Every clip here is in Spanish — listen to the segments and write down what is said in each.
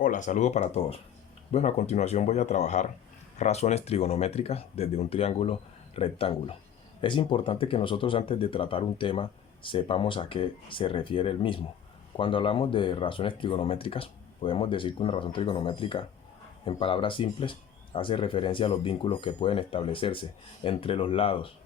Hola, saludo para todos. Bueno, a continuación voy a trabajar razones trigonométricas desde un triángulo rectángulo. Es importante que nosotros antes de tratar un tema sepamos a qué se refiere el mismo. Cuando hablamos de razones trigonométricas, podemos decir que una razón trigonométrica, en palabras simples, hace referencia a los vínculos que pueden establecerse entre los lados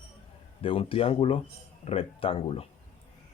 de un triángulo rectángulo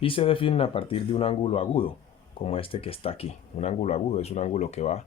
y se definen a partir de un ángulo agudo, como este que está aquí. Un ángulo agudo es un ángulo que va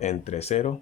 entre 0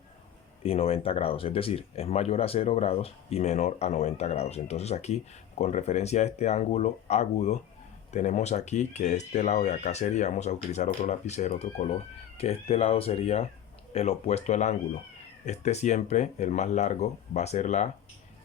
y 90 grados, es decir, es mayor a 0 grados y menor a 90 grados. Entonces aquí, con referencia a este ángulo agudo, tenemos aquí que este lado de acá sería, vamos a utilizar otro lapicero, otro color, que este lado sería el opuesto al ángulo. Este siempre, el más largo, va a ser la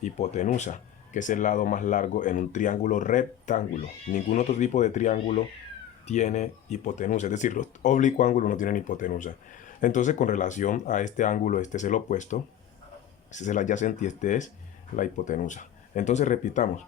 hipotenusa, que es el lado más largo en un triángulo rectángulo. Ningún otro tipo de triángulo tiene hipotenusa, es decir, los oblicuos ángulos no tienen hipotenusa. Entonces, con relación a este ángulo, este es el opuesto, este es el adyacente y este es la hipotenusa. Entonces, repitamos,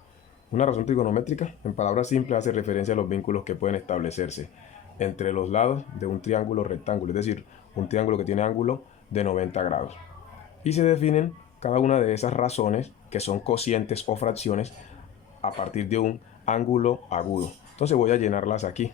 una razón trigonométrica, en palabras simples, hace referencia a los vínculos que pueden establecerse entre los lados de un triángulo rectángulo, es decir, un triángulo que tiene ángulo de 90 grados. Y se definen cada una de esas razones, que son cocientes o fracciones, a partir de un ángulo agudo. Entonces voy a llenarlas aquí.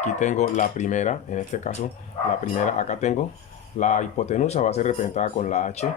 Aquí tengo la primera, en este caso, la primera, acá tengo la hipotenusa, va a ser representada con la H,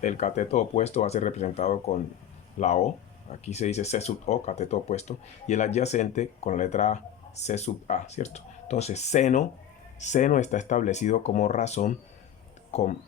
el cateto opuesto va a ser representado con la O, aquí se dice C sub O, cateto opuesto, y el adyacente con la letra C sub A, ¿cierto? Entonces, seno está establecido como razón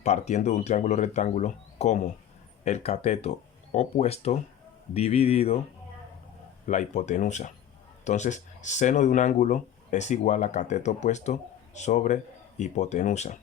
partiendo de un triángulo rectángulo como el cateto opuesto dividido la hipotenusa. Entonces, seno de un ángulo es igual a cateto opuesto sobre hipotenusa.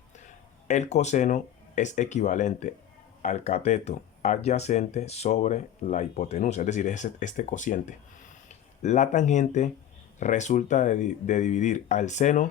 El coseno es equivalente al cateto adyacente sobre la hipotenusa, es decir, es este cociente. La tangente resulta de dividir al seno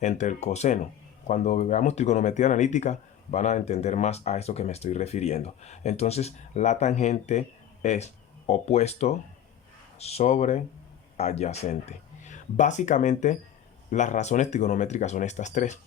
entre el coseno. Cuando veamos trigonometría analítica, van a entender más a esto que me estoy refiriendo. Entonces, la tangente es opuesto sobre adyacente. Básicamente, las razones trigonométricas son estas tres.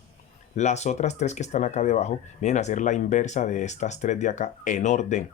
Las otras tres que están acá debajo vienen a ser la inversa de estas tres de acá en orden.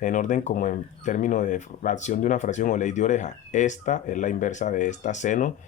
En orden como en términos de fracción de una fracción o ley de oreja. Esta es la inversa de esta seno,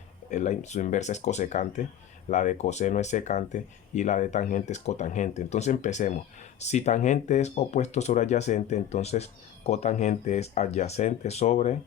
su inversa es cosecante, la de coseno es secante y la de tangente es cotangente. Entonces empecemos. Si tangente es opuesto sobre adyacente, entonces cotangente es adyacente sobre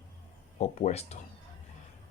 opuesto.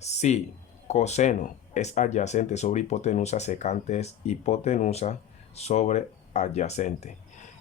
Si coseno es adyacente sobre hipotenusa, secante es hipotenusa sobre adyacente.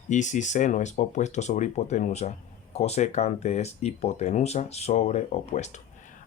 Y si seno es opuesto sobre hipotenusa, cosecante es hipotenusa sobre opuesto.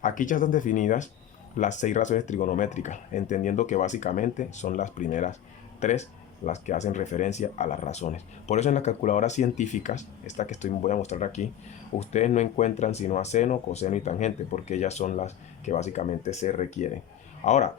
Aquí ya están definidas las 6 razones trigonométricas, entendiendo que básicamente son las primeras 3 las que hacen referencia a las razones. Por eso en las calculadoras científicas, esta que voy a mostrar aquí, ustedes no encuentran sino a seno, coseno y tangente, porque ellas son las que básicamente se requieren. Ahora,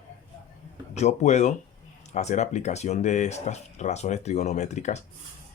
yo puedo hacer aplicación de estas razones trigonométricas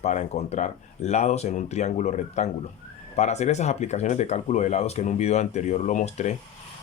para encontrar lados en un triángulo rectángulo. Para hacer esas aplicaciones de cálculo de lados que en un video anterior lo mostré,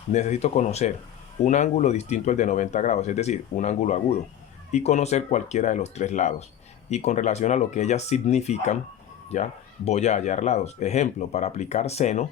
necesito conocer un ángulo distinto al de 90 grados, es decir, un ángulo agudo, y conocer cualquiera de los tres lados. Y con relación a lo que ellas significan, ya voy a hallar lados. Ejemplo, para aplicar seno,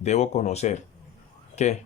debo conocer que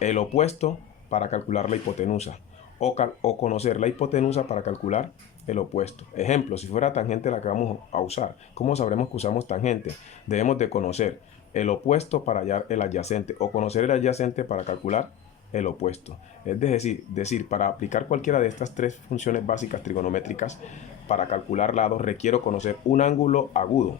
el opuesto para calcular la hipotenusa o conocer la hipotenusa para calcular el opuesto. Ejemplo, si fuera tangente la que vamos a usar, ¿cómo sabremos que usamos tangente? Debemos de conocer el opuesto para hallar el adyacente o conocer el adyacente para calcular el opuesto. Es decir, para aplicar cualquiera de estas tres funciones básicas trigonométricas, para calcular lados requiero conocer un ángulo agudo,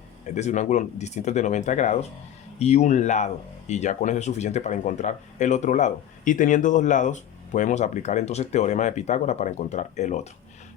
es decir, un ángulo distinto de 90 grados y un lado. Y ya con eso es suficiente para encontrar el otro lado. Y teniendo dos lados, podemos aplicar entonces teorema de Pitágoras para encontrar el otro.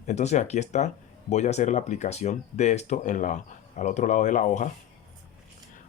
Entonces aquí está, voy a hacer la aplicación de esto al otro lado de la hoja.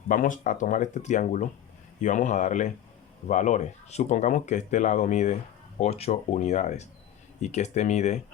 Vamos a tomar este triángulo y vamos a darle valores. Supongamos que este lado mide 8 unidades y que este mide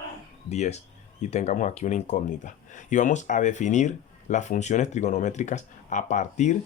10 y tengamos aquí una incógnita. Y vamos a definir las funciones trigonométricas a partir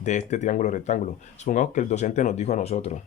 de este triángulo rectángulo. Supongamos que el docente nos dijo a nosotros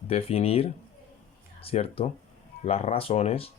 definir, ¿cierto?, las razones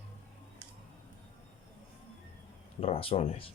razones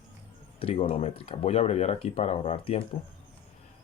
trigonométricas. Voy a abreviar aquí para ahorrar tiempo.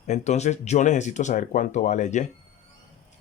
Entonces yo necesito saber cuánto vale y.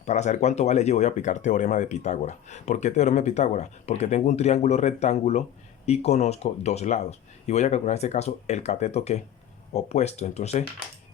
Para saber cuánto vale y voy a aplicar teorema de Pitágoras. ¿Por qué teorema de Pitágoras? Porque tengo un triángulo rectángulo y conozco dos lados. Y voy a calcular en este caso el cateto que opuesto. Entonces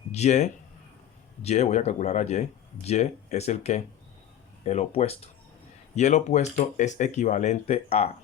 voy a calcular a y. Y es el que, el opuesto. Y el opuesto es equivalente a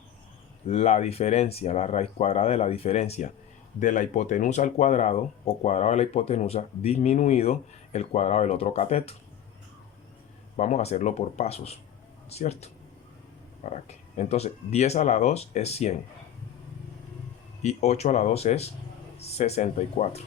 la diferencia, la raíz cuadrada de la diferencia de la hipotenusa al cuadrado o cuadrado de la hipotenusa disminuido el cuadrado del otro cateto. Vamos a hacerlo por pasos, ¿cierto? ¿Para qué? Entonces, 10 a la 2 es 100 y 8 a la 2 es 64.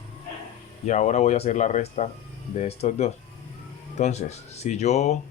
Y ahora voy a hacer la resta de estos dos. Entonces, si yo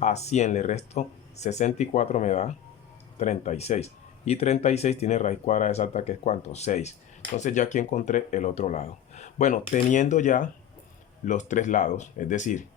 a 100 le resto 64 me da 36. Y 36 tiene raíz cuadrada exacta, que es ¿cuánto? 6. Entonces ya aquí encontré el otro lado. Bueno, teniendo ya los tres lados, es decir,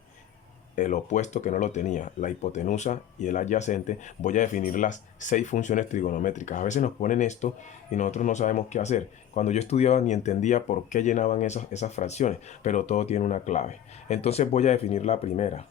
el opuesto que no lo tenía, la hipotenusa y el adyacente, voy a definir las 6 funciones trigonométricas. A veces nos ponen esto y nosotros no sabemos qué hacer. Cuando yo estudiaba ni entendía por qué llenaban esas fracciones, pero todo tiene una clave. Entonces voy a definir la primera.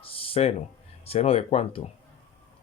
Seno. ¿Seno de cuánto?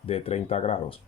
De 30 grados.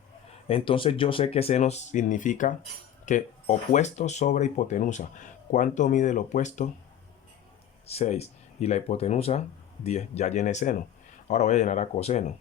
Entonces yo sé que seno significa que opuesto sobre hipotenusa. ¿Cuánto mide el opuesto? 6. Y la hipotenusa, 10. Ya llené seno. Ahora voy a llenar a coseno.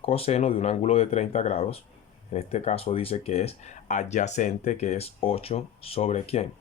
Coseno de un ángulo de 30 grados. En este caso dice que es adyacente, que es 8 sobre ¿quién?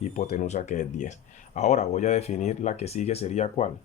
Hipotenusa, que es 10. Ahora voy a definir la que sigue, sería ¿cuál?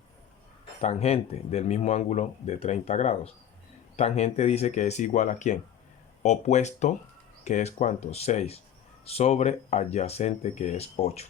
Tangente del mismo ángulo de 30 grados. Tangente dice que es igual a ¿quién? Opuesto, que es ¿cuánto? 6 sobre adyacente, que es 8.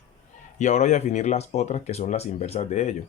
Y ahora voy a definir las otras, que son las inversas de ello.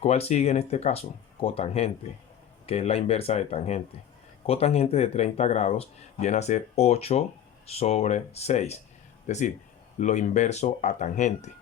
¿Cuál sigue en este caso? Cotangente, que es la inversa de tangente. Cotangente de 30 grados viene a ser 8 sobre 6. Es decir, lo inverso a tangente.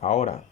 Ahora,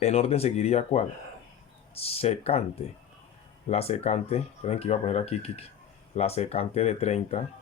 en orden seguiría ¿cuál? Secante. La secante, esperen que iba a poner aquí, la secante de 30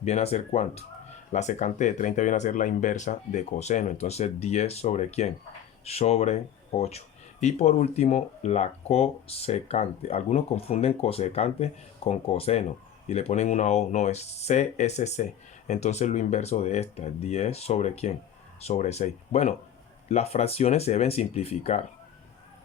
viene a ser ¿cuánto? La secante de 30 viene a ser la inversa de coseno. Entonces 10 sobre ¿quién? Sobre 8. Y por último, la cosecante. Algunos confunden cosecante con coseno y le ponen una O. No, es CSC. Entonces lo inverso de esta es 10 sobre ¿quién? Sobre 6. Bueno, las fracciones se deben simplificar.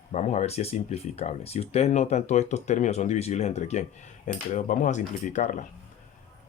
Vamos a ver si es simplificable. Si ustedes notan, todos estos términos son divisibles entre ¿quién? Entre 2. Vamos a simplificarla.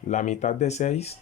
La mitad de 6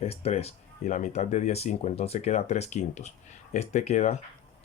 es 3 y la mitad de 10 es 5. Entonces queda 3 quintos. Este queda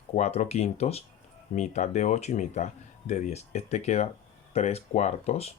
4 quintos, mitad de 8 y mitad de 10. Este queda 3 cuartos.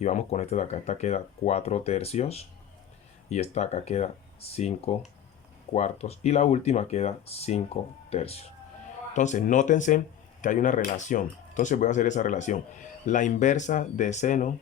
Y vamos con este de acá. Esta queda 4 tercios. Y esta acá queda 5 cuartos. Y la última queda 5 tercios. Entonces, nótense que hay una relación. Entonces voy a hacer esa relación. La inversa de seno,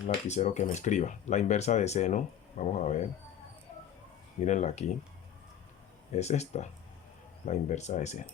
un lapicero que me escriba. La inversa de seno, vamos a ver. Mírenla aquí. Es esta. La inversa de seno.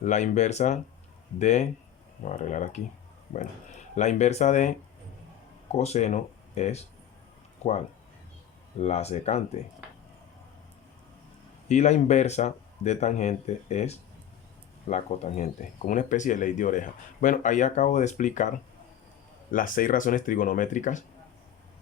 La inversa de, voy a arreglar aquí. Bueno, la inversa de coseno es ¿cuál? La secante. Y la inversa de tangente es la cotangente, como una especie de ley de oreja. Bueno, ahí acabo de explicar las 6 razones trigonométricas,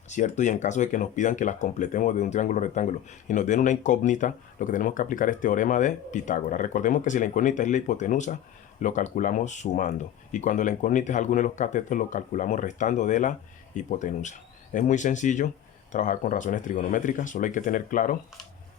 ¿cierto? Y en caso de que nos pidan que las completemos de un triángulo rectángulo y nos den una incógnita, lo que tenemos que aplicar es teorema de Pitágoras. Recordemos que si la incógnita es la hipotenusa, lo calculamos sumando. Y cuando la incógnita es alguno de los catetos, lo calculamos restando de la hipotenusa. Es muy sencillo trabajar con razones trigonométricas, solo hay que tener claro,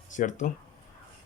¿cierto?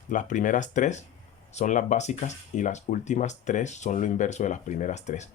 Las primeras 3 son las básicas y las últimas 3 son lo inverso de las primeras 3.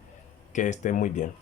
Que estén muy bien.